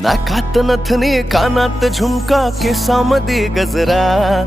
नाकात नथनी कानात झुमका केसामध्ये गजरा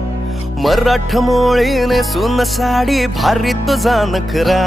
मराठ मोळीने सुन साडी भारी तुझा नखरा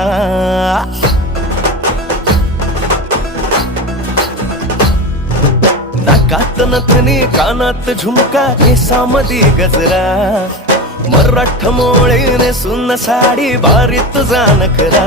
नाकात नथनी कानात झुमका केसामध्ये गजरा मराठ मोळीने सुन साडी भारी तुझा नखरा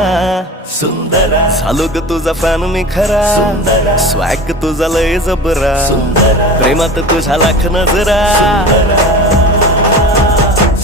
सुंदरा झालो ग तुझा फॅन मी खरा सुंदरा स्वॅग तुझा लय जबरा सुंदरा प्रेमात तुझ्या लाख नजरा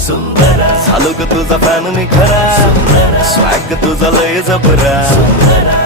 सुंदरा झालो ग तुझा फॅन मी खरा स्वॅग तुझा लय जबरा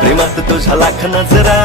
प्रेमात तुझ्या लाख नजरा